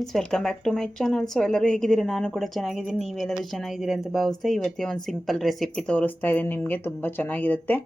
Friends, welcome back to my channel. So ಎಲ್ಲರೂ ಹೇಗಿದ್ದೀರಿ? ನಾನು ಕೂಡ ಚೆನ್ನಾಗಿದ್ದೀನಿ. ನೀವೆಲ್ಲರೂ ಚೆನ್ನಾಗಿದ್ದೀರಿ ಅಂತ ಭಾವಿಸ್ತಾ ಇವತ್ತೇ ಒಂದು ಸಿಂಪಲ್ ರೆಸಿಪಿ ತೋರಿಸ್ತಾ ಇದ್ದೀನಿ ನಿಮಗೆ. ತುಂಬ ಚೆನ್ನಾಗಿರುತ್ತೆ.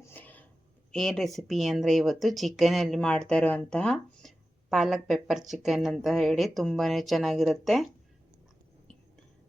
ಏನು ರೆಸಿಪಿ ಅಂದರೆ ಇವತ್ತು ಚಿಕನಲ್ಲಿ ಮಾಡ್ತಾ ಇರುವಂತಹ ಪಾಲಕ್ ಪೆಪ್ಪರ್ ಚಿಕನ್ ಅಂತ ಹೇಳಿ ತುಂಬಾ ಚೆನ್ನಾಗಿರುತ್ತೆ.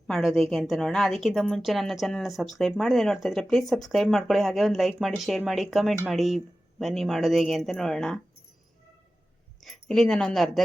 ಮಾಡೋದು ಹೇಗೆ ಅಂತ ನೋಡೋಣ. ಅದಕ್ಕಿಂತ ಮುಂಚೆ ನನ್ನ ಚಾನಲ್ನ ಸಬ್ಸ್ಕ್ರೈಬ್ ಮಾಡದೆ ನೋಡ್ತಾ ಇದ್ದರೆ ಪ್ಲೀಸ್ ಸಬ್ಸ್ಕ್ರೈಬ್ ಮಾಡ್ಕೊಳ್ಳಿ. ಹಾಗೆ ಒಂದು ಲೈಕ್ ಮಾಡಿ, ಶೇರ್ ಮಾಡಿ, ಕಮೆಂಟ್ ಮಾಡಿ. ಬನ್ನಿ ಮಾಡೋದು ಹೇಗೆ ಅಂತ ನೋಡೋಣ. ಇಲ್ಲಿ ನಾನೊಂದು ಅರ್ಧ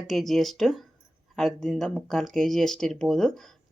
ಅರ್ಧದಿಂದ ಮುಕ್ಕಾಲು ಕೆ ಜಿ ಅಷ್ಟಿರ್ಬೋದು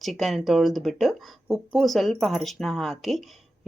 ಚಿಕನ್ ತೊಳೆದುಬಿಟ್ಟು ಉಪ್ಪು ಸ್ವಲ್ಪ ಅರಿಶಿನ ಹಾಕಿ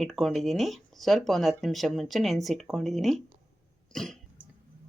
ಇಟ್ಕೊಂಡಿದ್ದೀನಿ. ಸ್ವಲ್ಪ ಒಂದು 10 ನಿಮಿಷ ಮುಂಚೆ ನೆನೆಸಿಟ್ಕೊಂಡಿದ್ದೀನಿ.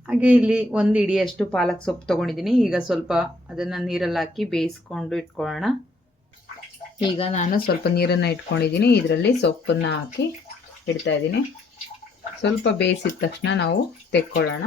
ಹಾಗೆ ಇಲ್ಲಿ ಒಂದು ಇಡಿಯಷ್ಟು ಪಾಲಕ್ ಸೊಪ್ಪು ತೊಗೊಂಡಿದ್ದೀನಿ. ಈಗ ಸ್ವಲ್ಪ ಅದನ್ನು ನೀರಲ್ಲಿ ಹಾಕಿ ಬೇಯಿಸ್ಕೊಂಡು ಇಟ್ಕೊಳ್ಳೋಣ. ಈಗ ನಾನು ಸ್ವಲ್ಪ ನೀರನ್ನು ಇಟ್ಕೊಂಡಿದ್ದೀನಿ. ಇದರಲ್ಲಿ ಸೊಪ್ಪನ್ನು ಹಾಕಿ ಇಡ್ತಾಯಿದ್ದೀನಿ. ಸ್ವಲ್ಪ ಬೇಯಿಸಿದ ತಕ್ಷಣ ನಾವು ತೆಕ್ಕೊಳ್ಳೋಣ.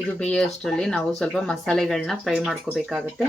ಇದು ಬೇಯೋಷ್ಟರಲ್ಲಿ ನಾವು ಸ್ವಲ್ಪ ಮಸಾಲೆಗಳನ್ನ ಫ್ರೈ ಮಾಡ್ಕೋಬೇಕಾಗುತ್ತೆ.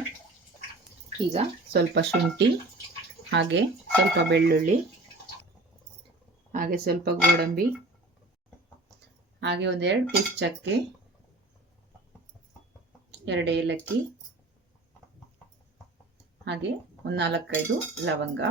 ಈಗ ಸ್ವಲ್ಪ ಶುಂಠಿ, ಹಾಗೆ ಸ್ವಲ್ಪ ಬೆಳ್ಳುಳ್ಳಿ, ಹಾಗೆ ಸ್ವಲ್ಪ ಗೋಡಂಬಿ, ಹಾಗೆ 1-2 ಪೀಸ್ ಚಕ್ಕೆ, 2 ಏಲಕ್ಕಿ, ಹಾಗೆ 4-5 ಲವಂಗ,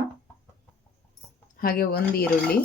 ಹಾಗೆ 1 ಈರುಳ್ಳಿ.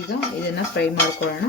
ಈಗ ಇದನ್ನು ಫ್ರೈ ಮಾಡ್ಕೊಳ್ಳೋಣ.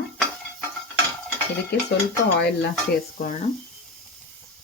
ಇದಕ್ಕೆ ಸ್ವಲ್ಪ ಆಯಿಲ್ನ ಸೇರಿಸ್ಕೊಳ್ಳೋಣ.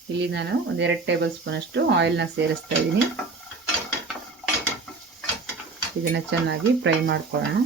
ಇಲ್ಲಿ ನಾನು 1-2 ಟೇಬಲ್ ಸ್ಪೂನಷ್ಟು ಆಯಿಲ್ನ ಸೇರಿಸ್ತಾ ಇದ್ದೀನಿ. ಇದನ್ನು ಚೆನ್ನಾಗಿ ಫ್ರೈ ಮಾಡ್ಕೊಳ್ಳೋಣ.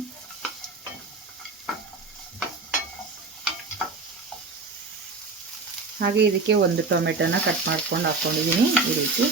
ಹಾಗೆ ಇದಕ್ಕೆ 1 ಟೊಮೆಟೊನ ಕಟ್ ಮಾಡ್ಕೊಂಡು ಹಾಕ್ಕೊಂಡಿದ್ದೀನಿ. ಈ ರೀತಿ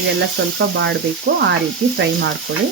ಇದೆಲ್ಲ ಸ್ವಲ್ಪ ಬಾಡಬೇಕು, ಆ ರೀತಿ ಫ್ರೈ ಮಾಡ್ಕೊಳ್ಳಿ.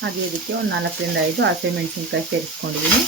ಹಾಗೆ ಇದಕ್ಕೆ ಒಂದು 4-5 ಹಸಿಮೆಣಸಿನ್ಕಾಯಿ ಸೇರಿಸ್ಕೊಂಡಿದ್ದೀನಿ.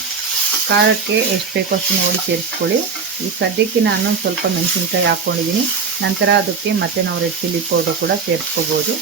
ಖಾರಕ್ಕೆ ಎಷ್ಟು ಬೇಕೋ ಅಷ್ಟು ನೋಡಿ ಸೇರಿಸ್ಕೊಳ್ಳಿ. ಈ ಸದ್ಯಕ್ಕೆ ನಾನು ಸ್ವಲ್ಪ ಮೆಣಸಿನ್ಕಾಯಿ ಹಾಕ್ಕೊಂಡಿದ್ದೀನಿ. ನಂತರ ಅದಕ್ಕೆ ಮತ್ತೆ ನಾವು ರೆಡ್ ಚಿಲ್ಲಿ ಪೌಡರ್ ಕೂಡ ಸೇರಿಸ್ಕೋಬೋದು.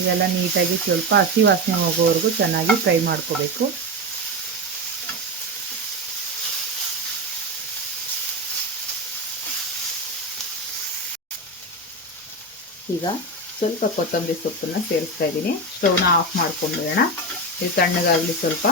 ಇದೆಲ್ಲ ನೀಟಾಗಿ ಸ್ವಲ್ಪ ಹಸಿ ವಾಸನೆ ಹೋಗೋವರೆಗೂ ಚೆನ್ನಾಗಿ ಫ್ರೈ ಮಾಡ್ಕೋಬೇಕು. ಈಗ ಸ್ವಲ್ಪ ಕೊತ್ತಂಬರಿ ಸೊಪ್ಪನ್ನು ಸೇರಿಸ್ತಾ ಇದ್ದೀನಿ. ಸ್ಟವ್ನ ಆಫ್ ಮಾಡ್ಕೊಂಡ್ಬಿಡೋಣ. ಇದು ತಣ್ಣಗಾಗಲಿ ಸ್ವಲ್ಪ.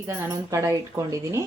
ಈಗ ನಾನೊಂದು ಕಡಾಯಿ ಇಟ್ಕೊಂಡಿದ್ದೀನಿ,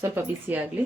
ಸ್ವಲ್ಪ ಬಿಸಿ ಆಗಲಿ.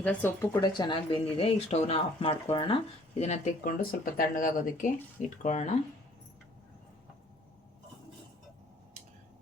ಈಗ ಸೊಪ್ಪು ಕೂಡ ಚೆನ್ನಾಗಿ ಬೆಂದಿದೆ. ಈಗ ಸ್ಟವ್ನ ಆಫ್ ಮಾಡ್ಕೊಳ್ಳೋಣ. ಇದನ್ನು ತೆಕ್ಕೊಂಡು ಸ್ವಲ್ಪ ತಣ್ಣಗಾಗೋದಕ್ಕೆ ಇಟ್ಕೊಳ್ಳೋಣ.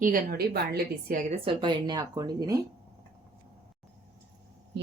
ಈಗ ನೋಡಿ ಬಾಣಲೆ ಬಿಸಿಯಾಗಿದೆ. ಸ್ವಲ್ಪ ಎಣ್ಣೆ ಹಾಕ್ಕೊಂಡಿದ್ದೀನಿ.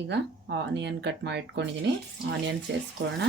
ಈಗ ಆನಿಯನ್ ಕಟ್ ಮಾಡಿ ಇಟ್ಕೊಂಡಿದ್ದೀನಿ. ಆನಿಯನ್ ಸೇರಿಸ್ಕೊಳ್ಳೋಣ.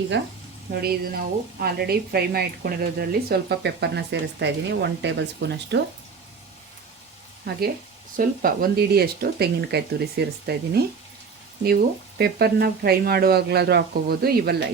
ಈಗ ನೋಡಿ, ಇದು ನಾವು ಆಲ್ರೆಡಿ ಫ್ರೈ ಮಾಡಿ ಇಟ್ಕೊಂಡಿರೋದ್ರಲ್ಲಿ ಸ್ವಲ್ಪ ಪೆಪ್ಪರ್ನ ಸೇರಿಸ್ತಾ ಇದ್ದೀನಿ, 1 ಟೇಬಲ್ ಸ್ಪೂನಷ್ಟು. ಹಾಗೆ ಸ್ವಲ್ಪ 1 ಇಡಿಯಷ್ಟು ತೆಂಗಿನಕಾಯಿ ತುರಿ ಸೇರಿಸ್ತಾ ಇದ್ದೀನಿ. ನೀವು ಪೆಪ್ಪರ್ನ ಫ್ರೈ ಮಾಡುವಾಗಲಾದರೂ ಹಾಕ್ಕೋಬೋದು,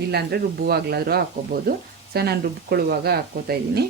ಇಲ್ಲಾಂದರೆ ರುಬ್ಬುವಾಗಲಾದರೂ ಹಾಕ್ಕೋಬೋದು. ಸೊ ನಾನು ರುಬ್ಕೊಳ್ಳುವಾಗ ಹಾಕ್ಕೋತಾ ಇದ್ದೀನಿ.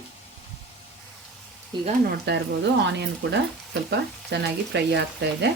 ಈಗ ನೋಡ್ತಾ ಇರ್ಬೋದು, ಆನಿಯನ್ ಕೂಡ ಸ್ವಲ್ಪ ಚೆನ್ನಾಗಿ ಫ್ರೈ ಆಗ್ತಾ ಇದೆ.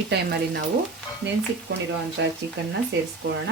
ಈ ಟೈಮಲ್ಲಿ ನಾವು ನೆನೆಸಿಟ್ಕೊಂಡಿರುವಂಥ ಚಿಕನ್ನ ಸೇರಿಸ್ಕೊಳ್ಳೋಣ.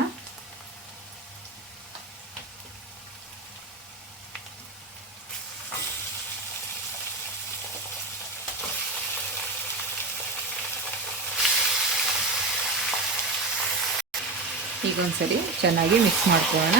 ಈಗ ಒಂದ್ಸರಿ ಚೆನ್ನಾಗಿ ಮಿಕ್ಸ್ ಮಾಡ್ಕೊಳ್ಳೋಣ.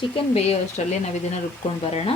ಚಿಕನ್ ಬೇಯೋಷ್ಟರಲ್ಲಿ ನಾವು ಇದನ್ನು ರುಬ್ಕೊಂಡು ಬರೋಣ.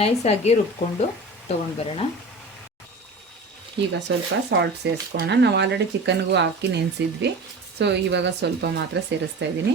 ನೈಸಾಗಿ ರುಬ್ಕೊಂಡು ತೊಗೊಂಡು ಬರೋಣ. ಈಗ ಸ್ವಲ್ಪ ಸಾಲ್ಟ್ ಸೇರಿಸ್ಕೊಳ್ಳೋಣ. ನಾವು ಆಲ್ರೆಡಿ ಚಿಕನ್ಗೂ ಹಾಕಿ ನೆನೆಸಿದ್ವಿ. ಸೊ ಇವಾಗ ಸ್ವಲ್ಪ ಮಾತ್ರ ಸೇರಿಸ್ತಾ ಇದ್ದೀನಿ.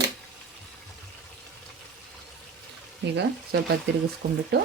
ಈಗ ಸ್ವಲ್ಪ ತಿರುಗಿಸ್ಕೊಂಡ್ಬಿಟ್ಟು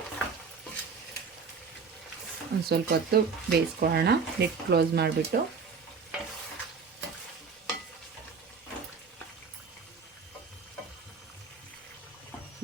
ಒಂದು ಸ್ವಲ್ಪ ಹೊತ್ತು ಬೇಯಿಸ್ಕೊಳ್ಳೋಣ. ಲಿಡ್ ಕ್ಲೋಸ್ ಮಾಡಿಬಿಟ್ಟು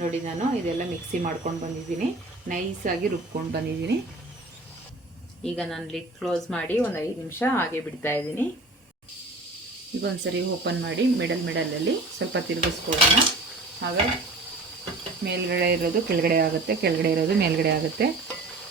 ನೋಡಿ, ನಾನು ಇದೆಲ್ಲ ಮಿಕ್ಸಿ ಮಾಡ್ಕೊಂಡು ಬಂದಿದ್ದೀನಿ. ನೈಸಾಗಿ ರುಬ್ಕೊಂಡು ಬಂದಿದ್ದೀನಿ. ಈಗ ನಾನು ಲಿಡ್ ಕ್ಲೋಸ್ ಮಾಡಿ ಒಂದು 5 ನಿಮಿಷ ಹಾಗೆ ಬಿಡ್ತಾ ಇದ್ದೀನಿ. ಈಗ ಒಂದ್ಸರಿ ಓಪನ್ ಮಾಡಿ ಮಿಡಲಲ್ಲಿ ಸ್ವಲ್ಪ ತಿರುಗಿಸ್ಕೊಳ್ಳೋಣ. ಆಗ ಮೇಲ್ಗಡೆ ಇರೋದು ಕೆಳಗಡೆ ಆಗುತ್ತೆ, ಕೆಳಗಡೆ ಇರೋದು ಮೇಲ್ಗಡೆ ಆಗುತ್ತೆ.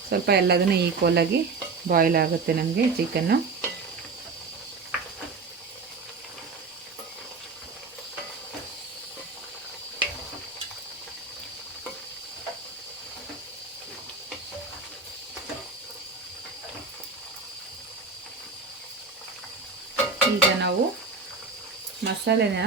ಸ್ವಲ್ಪ ಎಲ್ಲದನ್ನು ಈಕ್ವಲಾಗಿ ಬಾಯ್ಲ್ ಆಗುತ್ತೆ ನಮಗೆ ಚಿಕನ್ನು. ಈಗ ನಾವು ಮಸಾಲೆನ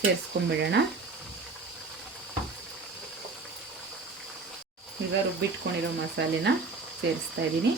ಸೇರಿಸ್ಕೊಂಡ್ಬಿಡೋಣ. ಈಗ ರುಬ್ಬಿಟ್ಕೊಂಡಿರೋ ಮಸಾಲೆನ ಸೇರಿಸ್ತಾ ಇದ್ದೀನಿ.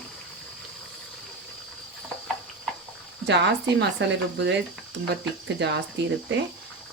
ಜಾಸ್ತಿ ಮಸಾಲೆ ರುಬ್ಬಿದ್ರೆ ತುಂಬ ತಿಕ್ಕ ಜಾಸ್ತಿ ಇರುತ್ತೆ,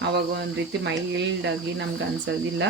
ಆವಾಗ ಒಂದು ರೀತಿ ಮೈಲ್ಡಾಗಿ ನಮ್ಗೆ ಅನ್ಸೋದಿಲ್ಲ,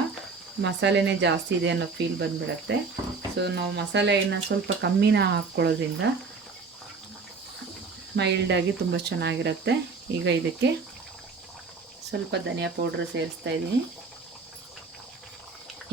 ಮಸಾಲೆನೇ ಜಾಸ್ತಿ ಇದೆ ಅನ್ನೋ ಫೀಲ್ ಬಂದುಬಿಡುತ್ತೆ. ಸೊ ನಾವು ಮಸಾಲೆಯನ್ನು ಸ್ವಲ್ಪ ಕಮ್ಮಿನ ಹಾಕ್ಕೊಳ್ಳೋದ್ರಿಂದ ಮೈಲ್ಡಾಗಿ ತುಂಬ ಚೆನ್ನಾಗಿರುತ್ತೆ. ಈಗ ಇದಕ್ಕೆ ಸ್ವಲ್ಪ ಧನಿಯಾ ಪೌಡ್ರ್ ಸೇರಿಸ್ತಾ ಇದ್ದೀನಿ.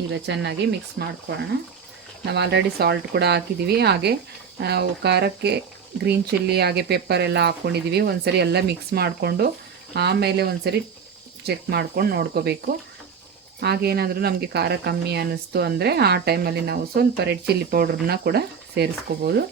ಈಗ ಚೆನ್ನಾಗಿ ಮಿಕ್ಸ್ ಮಾಡ್ಕೊಳ್ಳೋಣ. ನಾವು ಆಲ್ರೆಡಿ ಸಾಲ್ಟ್ ಕೂಡ ಹಾಕಿದ್ದೀವಿ, ಹಾಗೆ ಖಾರಕ್ಕೆ ಗ್ರೀನ್ ಚಿಲ್ಲಿ ಹಾಗೆ ಪೆಪ್ಪರ್ ಎಲ್ಲ ಹಾಕ್ಕೊಂಡಿದ್ದೀವಿ. ಒಂದ್ಸರಿ ಎಲ್ಲ ಮಿಕ್ಸ್ ಮಾಡಿಕೊಂಡು ಆಮೇಲೆ ಒಂದ್ಸರಿ ಚೆಕ್ ಮಾಡ್ಕೊಂಡು ನೋಡ್ಕೋಬೇಕು. ಹಾಗೇನಾದರೂ ನಮಗೆ ಖಾರ ಕಮ್ಮಿ ಅನ್ನಿಸ್ತು ಅಂದರೆ ಆ ಟೈಮಲ್ಲಿ ನಾವು ಸ್ವಲ್ಪ ರೆಡ್ ಚಿಲ್ಲಿ ಪೌಡ್ರನ್ನ ಕೂಡ ಸೇರಿಸ್ಕೋಬೋದು.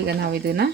ಈಗ ನಾವು ಇದನ್ನು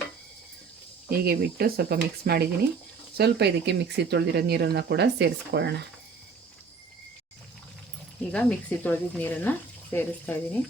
ಹೀಗೆ ಬಿಟ್ಟು ಸ್ವಲ್ಪ ಮಿಕ್ಸ್ ಮಾಡಿದ್ದೀನಿ. ಸ್ವಲ್ಪ ಇದಕ್ಕೆ ಮಿಕ್ಸಿ ತೊಳೆದಿರೋ ನೀರನ್ನು ಕೂಡ ಸೇರಿಸ್ಕೊಳ್ಳೋಣ. ಈಗ ಮಿಕ್ಸಿ ತೊಳೆದಿದ್ದ ನೀರನ್ನು ಸೇರಿಸ್ತಾ ಇದ್ದೀನಿ.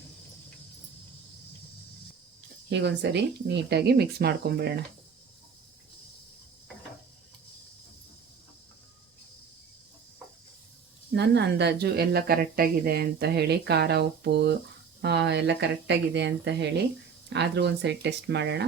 ಹೀಗೊಂದ್ಸರಿ ನೀಟಾಗಿ ಮಿಕ್ಸ್ ಮಾಡ್ಕೊಂಬಿಡೋಣ. ನನ್ನ ಅಂದಾಜು ಎಲ್ಲ ಕರೆಕ್ಟಾಗಿದೆ ಅಂತ ಹೇಳಿ, ಖಾರ ಉಪ್ಪು ಎಲ್ಲ ಕರೆಕ್ಟಾಗಿದೆ ಅಂತ ಹೇಳಿ, ಆದರೂ ಒಂದ್ಸರಿ ಟೆಸ್ಟ್ ಮಾಡೋಣ.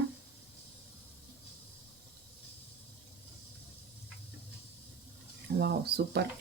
Wow, super,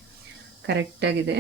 ಕರೆಕ್ಟಾಗಿದೆ.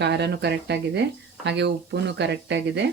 ಖಾರನೂ ಕರೆಕ್ಟಾಗಿದೆ, ಹಾಗೆ ಉಪ್ಪು ಕರೆಕ್ಟಾಗಿದೆ,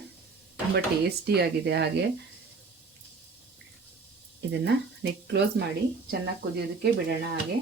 ತುಂಬ ಟೇಸ್ಟಿಯಾಗಿದೆ. ಹಾಗೆ ಇದನ್ನು ನೆಕ್ ಕ್ಲೋಸ್ ಮಾಡಿ ಚೆನ್ನಾಗಿ ಕುದಿಯೋದಕ್ಕೆ ಬಿಡೋಣ. ಹಾಗೆ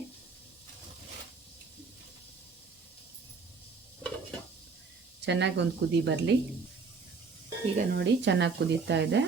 ಚೆನ್ನಾಗಿ ಒಂದು ಕುದಿ ಬರಲಿ. ಈಗ ನೋಡಿ ಚೆನ್ನಾಗಿ ಕುದೀತಾ ಇದೆ.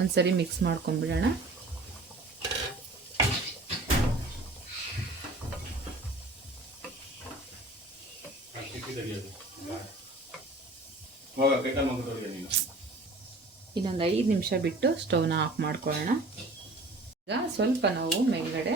ಒಂದ್ಸರಿ ಮಿಕ್ಸ್ ಮಾಡ್ಕೊಂಡ್ಬಿಡೋಣ. ಇನ್ನೊಂದು 5 ನಿಮಿಷ ಬಿಟ್ಟು ಸ್ಟವ್ನ ಆಫ್ ಮಾಡ್ಕೊಳ್ಳೋಣ. ಈಗ ಸ್ವಲ್ಪ ನಾವು ಮೇಲ್ಗಡೆ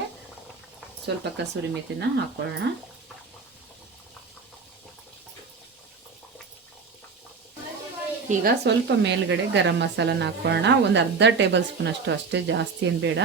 ಸ್ವಲ್ಪ ಕಸೂರಿ ಮೆಥಿನ ಹಾಕ್ಕೊಳ್ಳೋಣ. ಈಗ ಸ್ವಲ್ಪ ಮೇಲ್ಗಡೆ ಗರಂ ಮಸಾಲನ ಹಾಕ್ಕೊಳ್ಳೋಣ. ಒಂದು ಅರ್ಧ ಟೇಬಲ್ ಸ್ಪೂನ್ ಅಷ್ಟು, ಅಷ್ಟೇ, ಜಾಸ್ತಿ ಏನು ಬೇಡ.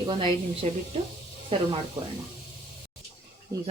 ಈಗ ಒಂದು 5 ನಿಮಿಷ ಬಿಟ್ಟು ಸರ್ವ್ ಮಾಡ್ಕೊಳ್ಳೋಣ. ಈಗ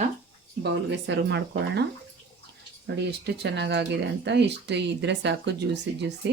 ಬೌಲ್ಗೆ ಸರ್ವ್ ಮಾಡ್ಕೊಳ್ಳೋಣ. ನೋಡಿ ಎಷ್ಟು ಚೆನ್ನಾಗಾಗಿದೆ ಅಂತ. ಇಷ್ಟು ಇದ್ದರೆ ಸಾಕು, ಜ್ಯೂಸಿ ಜ್ಯೂಸಿ,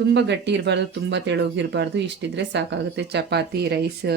ತುಂಬ ಗಟ್ಟಿ ಇರಬಾರ್ದು, ತುಂಬ ತೆಳುಗಿರಬಾರ್ದು, ಇಷ್ಟಿದ್ರೆ ಸಾಕಾಗುತ್ತೆ. ಚಪಾತಿ, ರೈಸ್,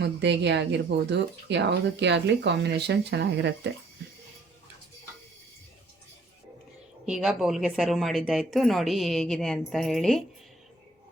ಮುದ್ದೆಗೆ ಆಗಿರ್ಬೋದು, ಯಾವುದಕ್ಕೆ ಆಗಲಿ ಕಾಂಬಿನೇಷನ್ ಚೆನ್ನಾಗಿರುತ್ತೆ. ಈಗ ಬೌಲ್ಗೆ ಸರ್ವ್ ಮಾಡಿದ್ದಾಯಿತು. ನೋಡಿ ಹೇಗಿದೆ ಅಂತ ಹೇಳಿ.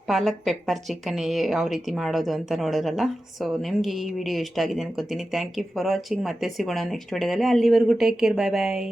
ಪಾಲಕ್ ಪೆಪ್ಪರ್ ಚಿಕನ್ ಯಾವ ರೀತಿ ಮಾಡೋದು ಅಂತ ನೋಡೋರಲ್ಲ. ಸೊ ನಿಮಗೆ ಈ ವಿಡಿಯೋ ಇಷ್ಟ ಆಗಿದೆ ಅನ್ಕೋತೀನಿ. Thank you for watching. ಮತ್ತೆ ಸಿಗೋಣ ನೆಕ್ಸ್ಟ್ ವಿಡಿಯೋದಲ್ಲಿ. ಅಲ್ಲಿವರೆಗೂ ಟೇಕ್ ಕೇರ್, ಬಾಯ್ ಬಾಯ್.